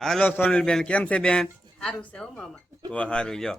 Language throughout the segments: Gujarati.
હાલો સોનલ બેન, કેમ છે બેન? સારું છે હો મામા. તો સારું જો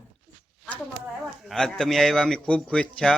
આજ તમે આવ્યા, અમે ખૂબ ખુશ છે,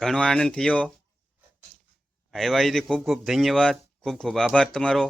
ઘણો આનંદ થયો. આવ્યા એથી ખૂબ ખૂબ ધન્યવાદ, ખૂબ ખૂબ આભાર તમારો.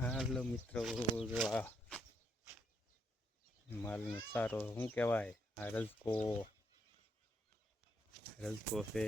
હાલો મિત્રો, જો આ માલનો સારો શું કહેવાય, આ રજકો છે,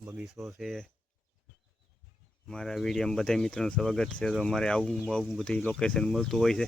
બગીચો છે. મારા વિડીયોમાં બધા મિત્રોનું સ્વાગત છે. તો અમારે આવું બધી લોકેશન મળતું હોય છે.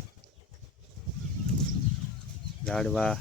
ઝાડવા,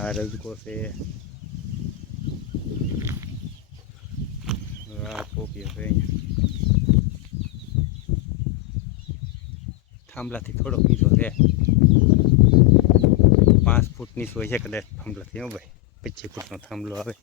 આ રજકો છે, આ પોપીઓ છે. અહીંયા થાંભલાથી થોડોક નીચો છે, 5 ફૂટ નીચો હોય છે કદાચ થાંભલાથી. હો ભાઈ, 25 ફૂટનો થાંભલો આવે.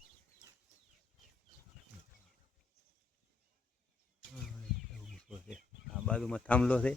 આ બાજુમાં થાંભલો છે,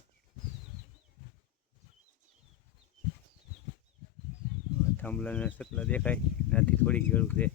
થાંભલાને સકલા દેખાય, ત્યાંથી થોડીક ગળું છે.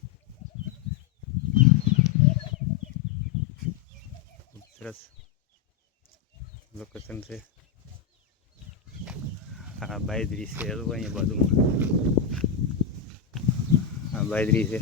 ખૂબ સરસ લોકેશન છે. આ બાયદરી છે, અહીંયા બાજુમાં આ બાયદરી છે.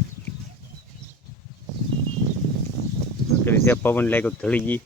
પવન લાગ્યો, ધળી ગઈ.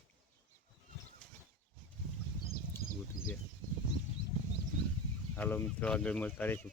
હાલો મિત્રો, આગળ મળતા રહીશું.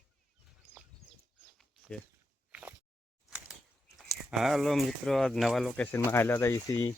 હાલો મિત્રો, આજ નવા લોકેશનમાં હાલ્યા હતા છીએ.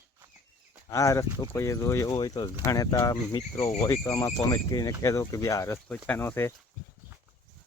આ રસ્તો કોઈએ જોયો હોય તો જાણેતા મિત્રો હોય તો આમાં કોમેન્ટ કરીને કહેજો કે ભાઈ આ રસ્તો ક્યાંનો છે.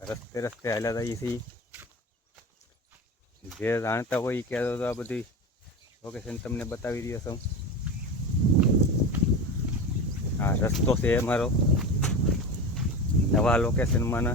રસ્તે રસ્તે હાલ્યા હતા છીએ. જે જાણતા હોય એ કહેજો તો આ બધી લોકેશન તમને બતાવી રહ્યો છું. આ રસ્તો છે અમારો નવા લોકેશનમાં.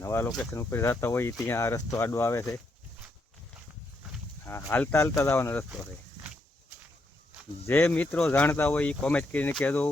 નવા લોકેશન ઉપર જતા હોય ત્યાં આ રસ્તો આડો આવે છે. હા, હાલતા હાલતા જવાનો રસ્તો છે. જે મિત્રો જાણતા હોય એ કોમેન્ટ કરીને કહેજો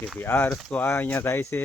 કે ભાઈ આ રસ્તો આ અહીંયા જાય છે,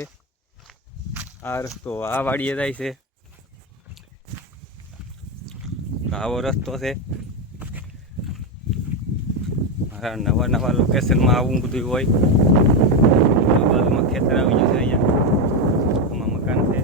આ રસ્તો આ વાડીએ જાય છે. આવો રસ્તો છે. મારા નવા નવા લોકેશનમાં આવું બધું હોય. બાજુમાં ખેતર આવી ગયું છે. અહીંયા આમાં મકાન છે,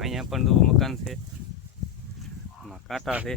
અહીંયા પણ તો મકાન છે. આમાં કાંટા છે.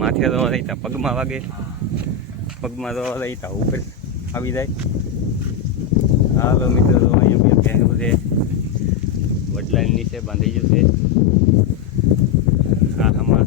માથે દવા દઈ ત્યાં પગમાં વાગે, પગમાં દવા દઈ ત્યાં ઉપર આવી જાય. હાલો મિત્રો, અહીંયા ભેંસું છે, વડલાની નીચે બાંધી ગયું છે. આમાં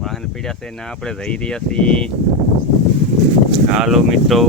વાહન પીડ્યા છે ને આપણે જઈ રહ્યા છીએ. હાલો મિત્રો,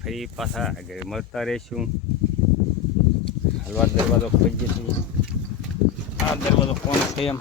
ફરી પાછા આગળ મળતા રહીશું. હલવા દરવાજો ખોલી જશે. આ દરવાજો કોણ છે એમ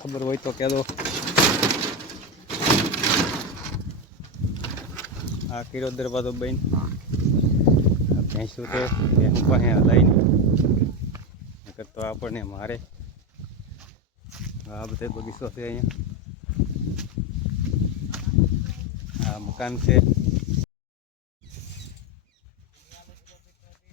ખબર હોય તો કહેજો. આ કીરો દરવાજો બન ભેંસું છે, ભેંસું પાસે લઈને નકર તો આપણને મારે. આ બધે બગીચો છે. અહીંયા આ મકાન છે.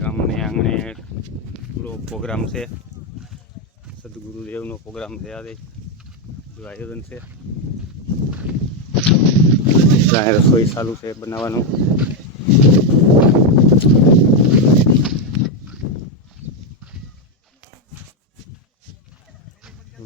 ગામને આંગણે પૂરો પ્રોગ્રામ છે. સદગુરુદેવનો પ્રોગ્રામ છે. આજે આયોજન છે. રસોઈ ચાલુ છે બનાવવાનું.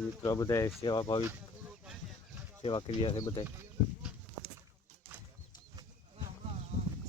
મિત્રો બધા સેવાભાવી સેવા કરી રહ્યા છે. બધા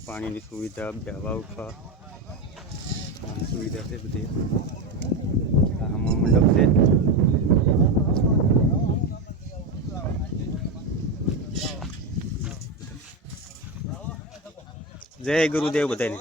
પાણીની સુવિધા, બેહવા ઉઠવા સુવિધા છે બધી. આમાં મંડપ છે. જય ગુરુદેવ બધાને.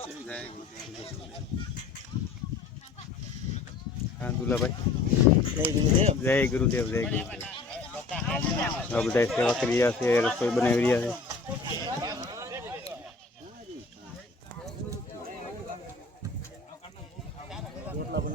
હા દુલાભાઈ જય ગુરુદેવ જય ગુરુદેવ. આ બધા સેવા કરી રહ્યા છે, રસોઈ બનાવી રહ્યા છે.